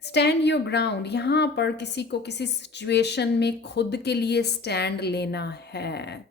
स्टैंड योर ग्राउंड, यहाँ पर किसी को किसी सिचुएशन में खुद के लिए स्टैंड लेना है।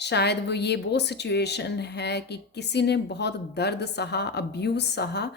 शायद वो सिचुएशन है कि किसी ने बहुत दर्द सहा, अब्यूज़ सहा,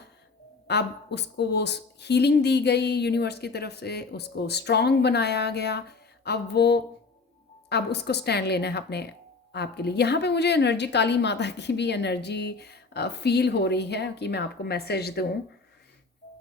अब उसको वो हीलिंग दी गई यूनिवर्स की तरफ से, उसको स्ट्रॉन्ग बनाया गया। अब उसको स्टैंड लेना है अपने आप के लिए। यहाँ पे मुझे एनर्जी काली माता की भी एनर्जी फील हो रही है कि मैं आपको मैसेज दूँ,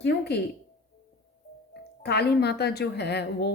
क्योंकि काली माता जो है वो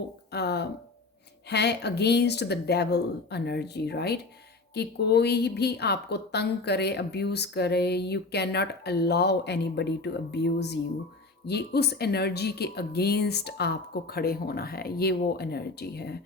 है against the devil energy, right? कि कोई भी आपको तंग करे, अब्यूज़ करे, you can not allow anybody to abuse you. ये उस एनर्जी के अगेंस्ट आपको खड़े होना है, ये वो एनर्जी है।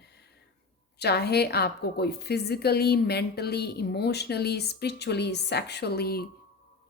चाहे आपको कोई physically, mentally, emotionally, spiritually, sexually,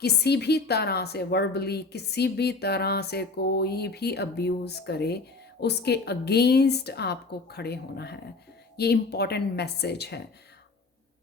किसी भी तरह से, वर्बली, किसी भी तरह से कोई भी अब्यूज़ करे, उसके अगेंस्ट आपको खड़े होना है। ये इम्पॉर्टेंट मैसेज है।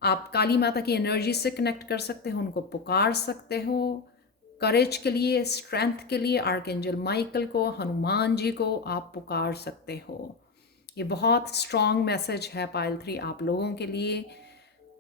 आप काली माता की एनर्जी से कनेक्ट कर सकते हो, उनको पुकार सकते हो करेज के लिए, स्ट्रेंथ के लिए। आर्कएंजल माइकल को, हनुमान जी को आप पुकार सकते हो। ये बहुत स्ट्रॉन्ग मैसेज है पायल 3 आप लोगों के लिए।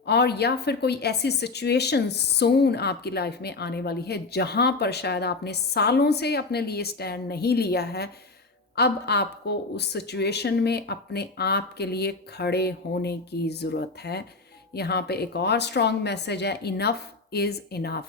और या फिर कोई ऐसी सिचुएशन सून आपकी लाइफ में आने वाली है जहाँ पर शायद आपने सालों से अपने लिए स्टैंड नहीं लिया है, अब आपको उस सिचुएशन में अपने आप के लिए खड़े होने की ज़रूरत है। यहाँ पे एक और स्ट्रॉन्ग मैसेज है, इनफ इज़ इनफ।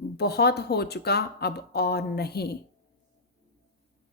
बहुत हो चुका, अब और नहीं।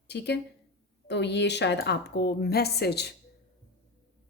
ठीक है, तो ये शायद आपको मैसेज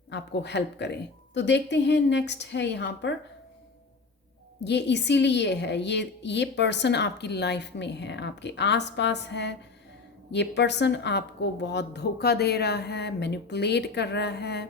आपको हेल्प करें। तो देखते हैं नेक्स्ट है यहाँ पर, ये इसीलिए है, ये पर्सन आपकी लाइफ में है, आपके आसपास है। ये पर्सन आपको बहुत धोखा दे रहा है, मैनिपुलेट कर रहा है,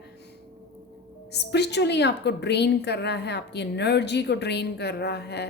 स्पिरिचुअली आपको ड्रेन कर रहा है, आपकी एनर्जी को ड्रेन कर रहा है,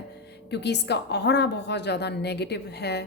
क्योंकि इसका ऑरा बहुत ज़्यादा नेगेटिव है,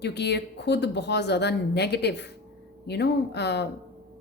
क्योंकि ये खुद बहुत ज़्यादा नेगेटिव,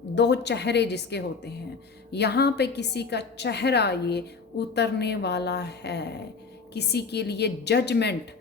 दो चेहरे जिसके होते हैं। यहाँ पे किसी का चेहरा ये उतरने वाला है, किसी के लिए जजमेंट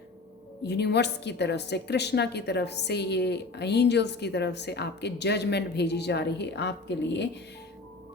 यूनिवर्स की तरफ से, कृष्णा की तरफ से, ये एंजल्स की तरफ से आपके जजमेंट भेजी जा रही है आपके लिए,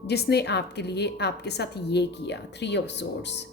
जिसने आपके लिए आपके साथ ये किया। 3 ऑफ सोर्ड्स,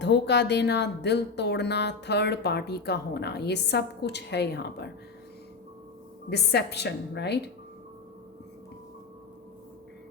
धोखा देना, दिल तोड़ना, थर्ड पार्टी का होना, ये सब कुछ है यहाँ पर। Deception, right?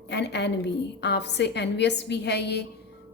एंड एनवी, आपसे एनवियस भी है, ये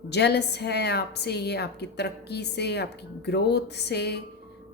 जेलस है आपसे, ये आपकी तरक्की से, आपकी ग्रोथ से,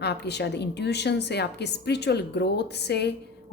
आपकी शायद इंट्यूशन से, आपकी स्पिरिचुअल ग्रोथ से,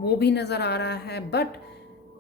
वो भी नज़र आ रहा है। बट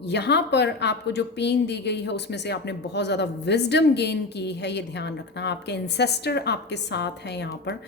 यहाँ पर आपको जो पेन दी गई है उसमें से आपने बहुत ज़्यादा विजडम गेन की है, ये ध्यान रखना। आपके एंसेस्टर आपके साथ हैं, यहाँ पर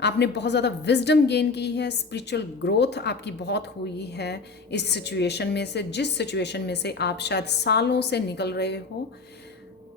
आपने बहुत ज़्यादा विजडम गेन की है, स्पिरिचुअल ग्रोथ आपकी बहुत हुई है इस सिचुएशन में से, जिस सिचुएशन में से आप शायद सालों से निकल रहे हो।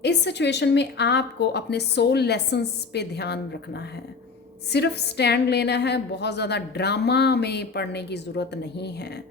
इस सिचुएशन में आपको अपने सोल लेसन्स पे ध्यान रखना है, सिर्फ स्टैंड लेना है, बहुत ज़्यादा ड्रामा में पड़ने की ज़रूरत नहीं है।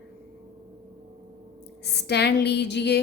स्टैंड लीजिए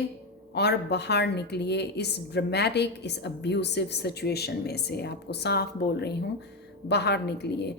और बाहर निकलिए इस ड्रामेटिक, इस अब्यूसिव सिचुएशन में से। आपको साफ बोल रही हूँ, बाहर निकलिए।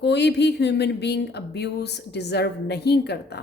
कोई भी ह्यूमन बीइंग अब्यूज़ डिज़र्व नहीं करता।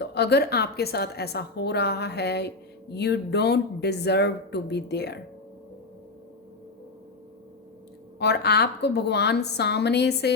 तो अगर आपके साथ ऐसा हो रहा है, you don't deserve to be there. और आपको भगवान सामने से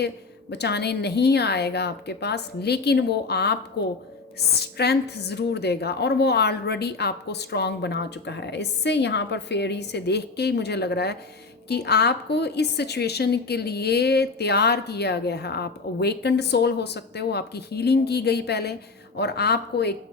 बचाने नहीं आएगा आपके पास, लेकिन वो आपको स्ट्रेंथ ज़रूर देगा, और वो ऑलरेडी आपको स्ट्रॉन्ग बना चुका है। इससे यहाँ पर फेरी से देख के ही मुझे लग रहा है कि आपको इस सिचुएशन के लिए तैयार किया गया है। आप अवेकन्ड सोल हो सकते हो, आपकी हीलिंग की गई पहले, और आपको एक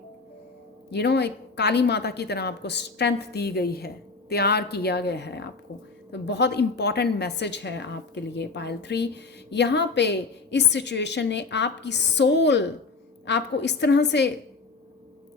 एक काली माता की तरह आपको स्ट्रेंथ दी गई है, तैयार किया गया है आपको। तो बहुत इम्पॉर्टेंट मैसेज है आपके लिए पायल 3। यहाँ पे इस सिचुएशन ने आपकी सोल आपको इस तरह से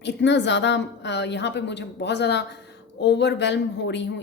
इतना ज़्यादा, यहाँ पे मुझे बहुत ज़्यादा ओवरवेल्म हो रही हूँ,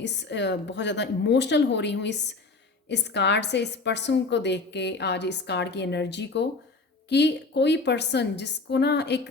बहुत ज़्यादा इमोशनल हो रही हूँ इस कार्ड से, इस पर्सन को देख के, आज इस कार्ड की एनर्जी को, कि कोई पर्सन जिसको ना एक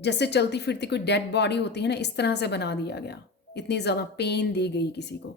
जैसे चलती फिरती कोई डेड बॉडी होती है ना, इस तरह से बना दिया गया। इतनी ज़्यादा पेन दी गई किसी को,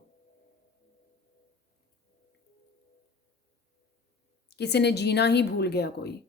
किसी ने जीना ही भूल गया कोई।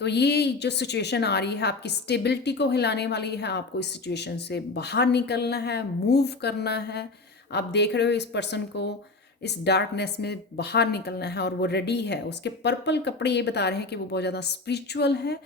तो ये जो सिचुएशन आ रही है आपकी स्टेबिलिटी को हिलाने वाली है, आपको इस सिचुएशन से बाहर निकलना है, मूव करना है। आप देख रहे हो इस पर्सन को इस डार्कनेस में बाहर निकलना है और वो रेडी है। उसके पर्पल कपड़े ये बता रहे हैं कि वो बहुत ज़्यादा स्पिरिचुअल है,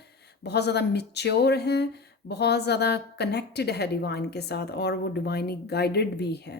बहुत ज़्यादा मिच्योर है, बहुत ज़्यादा कनेक्टेड है डिवाइन के साथ, और वो डिवाइनली गाइडेड भी है।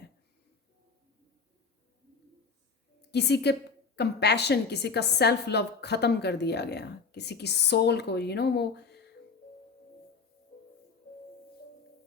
किसी के कंपैशन, किसी का सेल्फ लव खत्म कर दिया गया, किसी की सोल को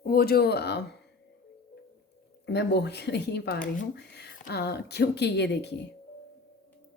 वो जो मैं बोल नहीं पा रही हूँ, क्योंकि ये देखिए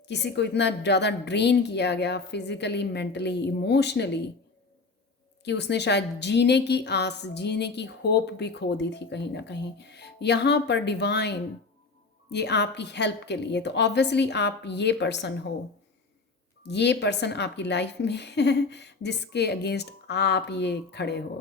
किसी को इतना ज़्यादा ड्रेन किया गया फिजिकली, मेंटली, इमोशनली, कि उसने शायद जीने की आस, जीने की होप भी खो दी थी कहीं ना कहीं। यहाँ पर डिवाइन ये आपकी हेल्प के लिए, तो ऑब्वियसली आप ये पर्सन हो, ये पर्सन आपकी लाइफ में है जिसके अगेंस्ट आप ये खड़े हो,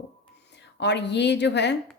और ये जो है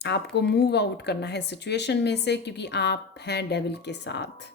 आपको मूव आउट करना है सिचुएशन में से, क्योंकि आप हैं डेविल के साथ।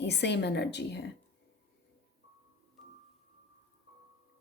ये सेम एनर्जी है।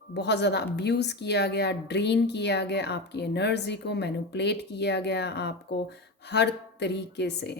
बहुत ज़्यादा अब्यूज़ किया गया, ड्रेन किया गया, आपकी एनर्जी को मैनिपुलेट किया गया, आपको हर तरीके से।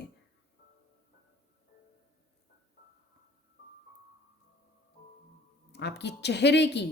आपकी चेहरे की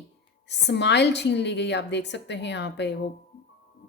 स्माइल छीन ली गई। आप देख सकते हैं यहाँ पे वो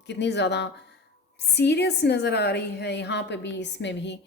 कितनी ज़्यादा सीरियस नज़र आ रही है। यहाँ पे भी, इसमें भी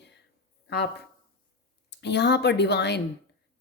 आप यहाँ पर डिवाइन,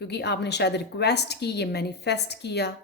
क्योंकि आपने शायद रिक्वेस्ट की, ये मैनिफेस्ट किया,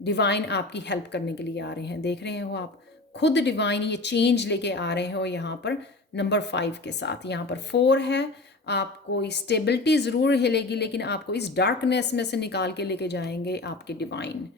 डिवाइन आपकी हेल्प करने के लिए आ रहे हैं। देख रहे हो आप खुद डिवाइन ये चेंज लेके आ रहे हो यहाँ पर नंबर 5 के साथ। यहाँ पर 4 है, आपको स्टेबिलिटी ज़रूर हिलेगी, लेकिन आपको इस डार्कनेस में से निकाल के लेके जाएंगे आपके डिवाइन।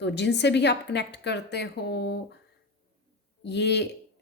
तो जिनसे भी आप कनेक्ट करते हो, ये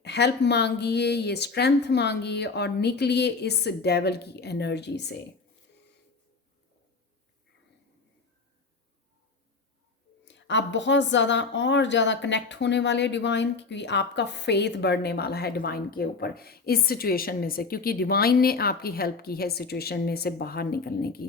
हेल्प मांगिए, ये स्ट्रेंथ मांगिए और निकलिए इस डेविल की एनर्जी से। आप बहुत ज़्यादा और ज़्यादा कनेक्ट होने वाले डिवाइन, क्योंकि आपका फेथ बढ़ने वाला है डिवाइन के ऊपर इस सिचुएशन में से, क्योंकि डिवाइन ने आपकी हेल्प की है इस सिचुएशन में से बाहर निकलने की।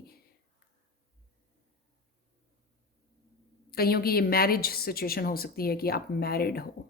कईयों की ये मैरिज सिचुएशन हो सकती है कि आप मैरिड हो,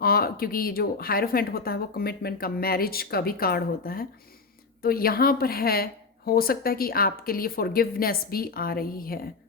और क्योंकि जो हायरोफेंट होता है वो कमिटमेंट का, मैरिज का भी कार्ड होता है। तो यहाँ पर है, हो सकता है कि आपके लिए फॉरगिवनेस भी आ रही है।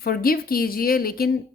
फॉरगिव कीजिए, लेकिन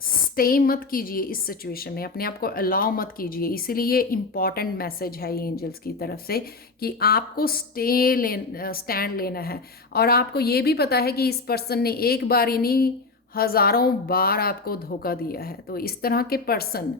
स्टे मत कीजिए इस सिचुएशन में, अपने आप को अलाउ मत कीजिए। इसीलिए इम्पॉर्टेंट मैसेज है ये एंजल्स की तरफ से कि आपको स्टैंड लेना है। और आपको ये भी पता है कि इस पर्सन ने एक बार ही नहीं, हज़ारों बार आपको धोखा दिया है। तो इस तरह के पर्सन,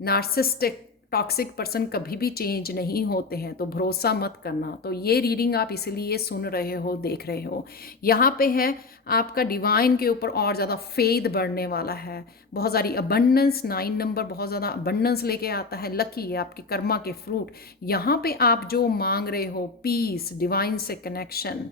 नार्सिस्टिक टॉक्सिक पर्सन कभी भी चेंज नहीं होते हैं, तो भरोसा मत करना। तो ये रीडिंग आप इसीलिए सुन रहे हो, देख रहे हो। यहाँ पे है आपका डिवाइन के ऊपर और ज़्यादा फेथ बढ़ने वाला है, बहुत सारी अबंडेंस। 9 नंबर बहुत ज़्यादा अबंडेंस लेके आता है, लकी है, आपके कर्मा के फ्रूट। यहाँ पे आप जो मांग रहे हो, पीस, डिवाइन से कनेक्शन,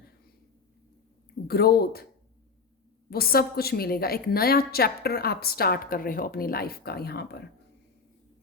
ग्रोथ, वो सब कुछ मिलेगा। एक नया चैप्टर आप स्टार्ट कर रहे हो अपनी लाइफ का। यहाँ पर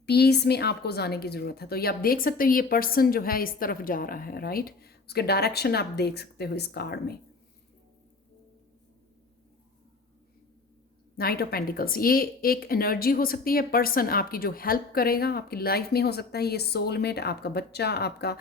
पीस में आपको जाने की ज़रूरत है। तो ये आप देख सकते हो, ये पर्सन जो है इस तरफ जा रहा है, राइट। उसके डायरेक्शन आप देख सकते हो इस कार्ड में। नाइट ऑफ पेंटिकल्स, ये एक एनर्जी हो सकती है, पर्सन आपकी जो हेल्प करेगा आपकी लाइफ में। हो सकता है ये सोलमेट, आपका बच्चा, आपका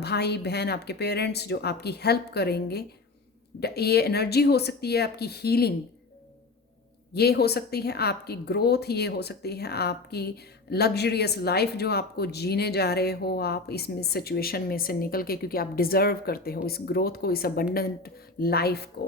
भाई बहन, आपके पेरेंट्स जो आपकी हेल्प करेंगे। ये एनर्जी हो सकती है आपकी हीलिंग, ये हो सकती है आपकी ग्रोथ, ये हो सकती है आपकी लग्जरियस लाइफ जो आपको जीने जा रहे हो आप इस सिचुएशन में से निकल के, क्योंकि आप डिज़र्व करते हो इस ग्रोथ को, इस अबंडेंट लाइफ को।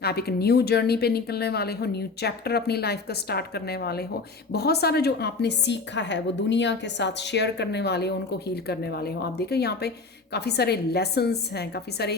आप एक न्यू जर्नी पे निकलने वाले हो, न्यू चैप्टर अपनी लाइफ का स्टार्ट करने वाले हो। बहुत सारा जो आपने सीखा है वो दुनिया के साथ शेयर करने वाले हो, उनको हील करने वाले हो। आप देखो यहाँ पे काफ़ी सारे लेसन्स हैं, काफ़ी सारे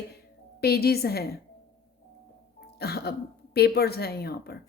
पेजेस हैं, पेपर्स हैं। यहाँ पर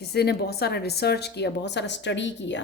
किसी ने बहुत सारा रिसर्च किया, बहुत सारा स्टडी किया,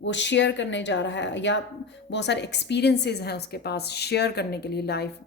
वो शेयर करने जा रहा है, या बहुत सारे एक्सपीरियंसेस हैं उसके पास शेयर करने के लिए लाइफ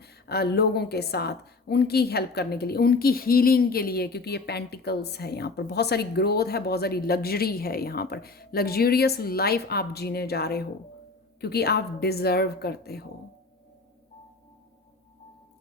लोगों के साथ। उनकी हेल्प करने के लिए, उनकी हीलिंग के लिए, क्योंकि ये पेंटिकल्स है यहाँ पर, बहुत सारी ग्रोथ है, बहुत सारी लग्जरी है यहाँ पर, लग्जूरियस लाइफ आप जीने जा रहे हो क्योंकि आप डिजर्व करते हो।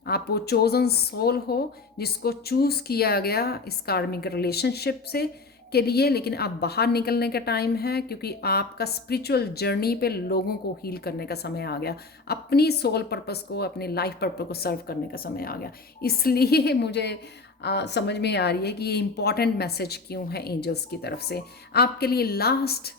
आप वो चोजन सोल हो जिसको चूज किया गया इस कार्मिक रिलेशनशिप से के लिए, लेकिन आप बाहर निकलने का टाइम है क्योंकि आपका स्पिरिचुअल जर्नी पे लोगों को हील करने का समय आ गया, अपनी सोल पर्पस को, अपनी लाइफ पर्पस को सर्व करने का समय आ गया। इसलिए मुझे समझ में आ रही है कि ये इम्पॉर्टेंट मैसेज क्यों है एंजल्स की तरफ से। आपके लिए लास्ट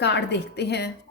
कार्ड देखते हैं,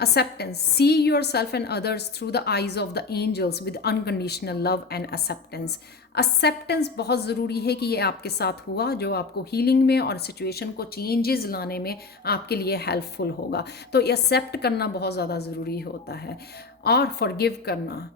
acceptance. See yourself and others through the eyes of the angels with unconditional love and acceptance. Acceptance बहुत ज़रूरी है कि ये आपके साथ हुआ, जो आपको हीलिंग में और सिचुएशन को चेंजेस लाने में आपके लिए हेल्पफुल होगा। तो एक्सेप्ट करना बहुत ज़्यादा ज़रूरी होता है और फॉरगिव करना,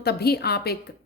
तभी आप एक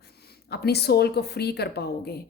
अपनी सोल को फ्री कर पाओगे।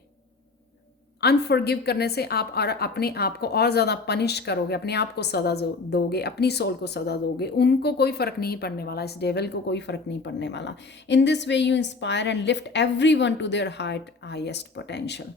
अनफॉरगिव करने से आप और अपने आप को और ज़्यादा पनिश करोगे, अपने आप को सज़ा दोगे, अपनी सोल को सज़ा दोगे। उनको कोई फ़र्क नहीं पड़ने वाला, इस डेविल को कोई फ़र्क नहीं पड़ने वाला। In this way you inspire and lift everyone to their highest potential.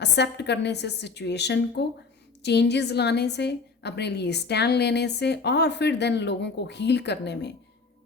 Accept करने से, सिचुएशन को चेंजेस लाने से, अपने लिए स्टैंड लेने से और फिर देन लोगों को हील करने में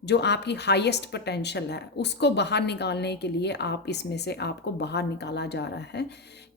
जो आपकी हाईएस्ट पोटेंशियल है उसको बाहर निकालने के लिए आप इसमें से आपको बाहर निकाला जा रहा है,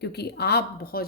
क्योंकि आप बहुत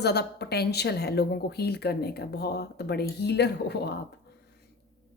ज़्यादा पोटेंशियल है लोगों को हील करने का, बहुत बड़े हीलर हो आप।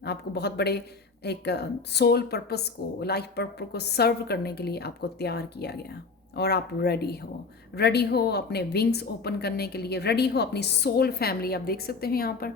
आपको बहुत बड़े एक सोल पर्पस को, लाइफ पर्पस को सर्व करने के लिए आपको तैयार किया गया और आप रेडी हो अपने विंग्स ओपन करने के लिए, रेडी हो अपनी सोल फैमिली, आप देख सकते हैं यहाँ पर,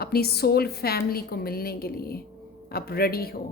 अपनी सोल फैमिली को मिलने के लिए आप रेडी हो,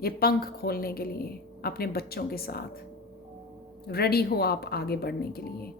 ये पंख खोलने के लिए अपने बच्चों के साथ रेडी हो आप आगे बढ़ने के लिए।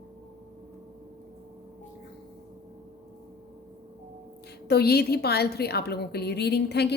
तो ये थी पायल 3 आप लोगों के लिए reading. Thank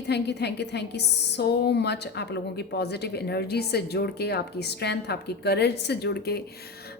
you so much आप लोगों की पॉजिटिव एनर्जी से जुड़ के, आपकी स्ट्रेंथ, आपकी करेज से जुड़ के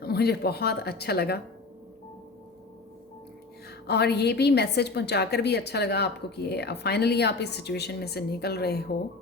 मुझे बहुत अच्छा लगा, और ये भी मैसेज पहुंचाकर भी अच्छा लगा आपको कि फाइनली आप इस सिचुएशन में से निकल रहे हो,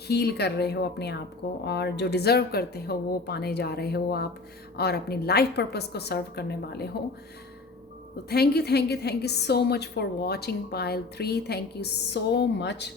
हील कर रहे हो अपने आप को, और जो डिज़र्व करते हो वो पाने जा रहे हो आप, और अपनी लाइफ पर्पस को सर्व करने वाले हो। तो thank you so much for watching Payal 3। Thank you so much,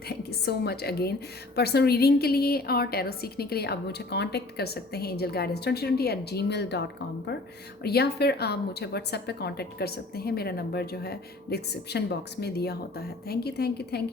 thank you so much again. Personal reading के लिए और टैरो सीखने के लिए आप मुझे कांटेक्ट कर सकते हैं angelguidance2020@gmail.com पर, और या फिर आप मुझे व्हाट्सएप पे कांटेक्ट कर सकते हैं, मेरा नंबर जो है डिस्क्रिप्शन बॉक्स में दिया होता है। Thank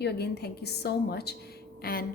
you again, thank you so much and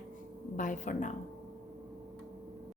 bye for now.